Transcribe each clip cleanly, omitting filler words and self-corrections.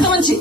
పెద్ద మంచి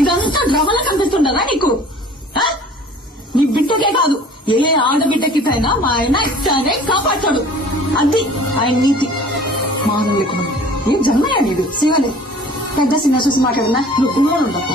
ఇదంతా డ్రామాలా కనిపిస్తుండదా నీకు? నీ బిడ్డకే కాదు, ఏ ఆడబిడ్డకిటైనా మా ఆయన ఇట్టానే కాపాడతాడు. అది ఆయన నీతి. మానం లేకుండా ఏం జన్మయ్యా నీడు? శివలే పెద్ద సినిమా చూసి మాట్లాడున్నా. నువ్వు గుమ్మనుండప్ప.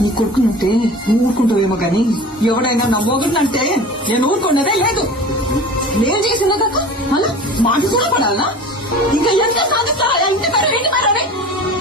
నీ కొడుకునుంటే నువ్వు ఊరుకుంటావేమో గాని ఎవడైనా నా మొగుడినంటే నేను ఊరుకున్నదే లేదు. నేను చేసిన దాకా మళ్ళా మాట కూడా పడాలా? ఇంకా ఎంత సాధిస్తారా? ఇంటి పేరు ఇంటి పేరు అని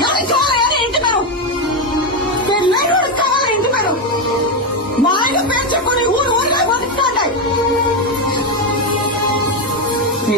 ఎవరికి కావాలా? ఇంటి పేరు పెళ్ళైనోడికి కావాలా? ఇంటి పేరు మా ఆయన పేరు చెప్పుకొని ఊరు ఊరిగా బతుకుతాంటాయి.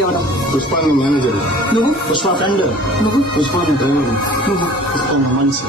ఎవరు? పుష్ప మేనేజర్. నువ్వు? పుష్ప ఫ్రెండ్. నువ్వు? పుష్ప డ్రైవర్. నువ్వు? పుష్ప మనిషి.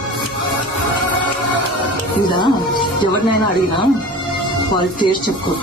ఇలా ఎవరినైనా అడిగినా వాళ్ళు టేస్ట్ చెప్పుకో.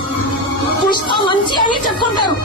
పుష్ప మంచి అని చెప్పుకుంటారు.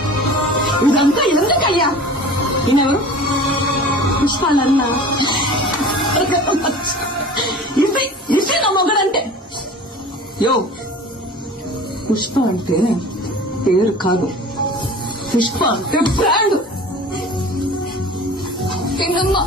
ఇదంతా ఎందుకయ్యా? ఈయనెవరు? పుష్పాలన్నా ఇది నా మొగడంటే. యో, పుష్ప అంటే పేరు కాదు, పుష్ప అంటే బ్రాండ్. చిన్నమ్మ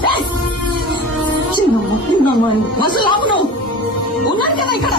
చిన్నమ్మ అసలు ఆపు. నువ్వు ఉన్నారు కదా ఇక్కడ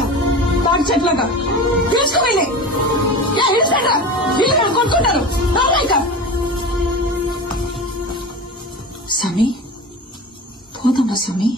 తాటి చెట్లగా తీసుకువెళ్ళి ఇల్లు కొనుక్కుంటారు. సమీ పోదామా సమీ?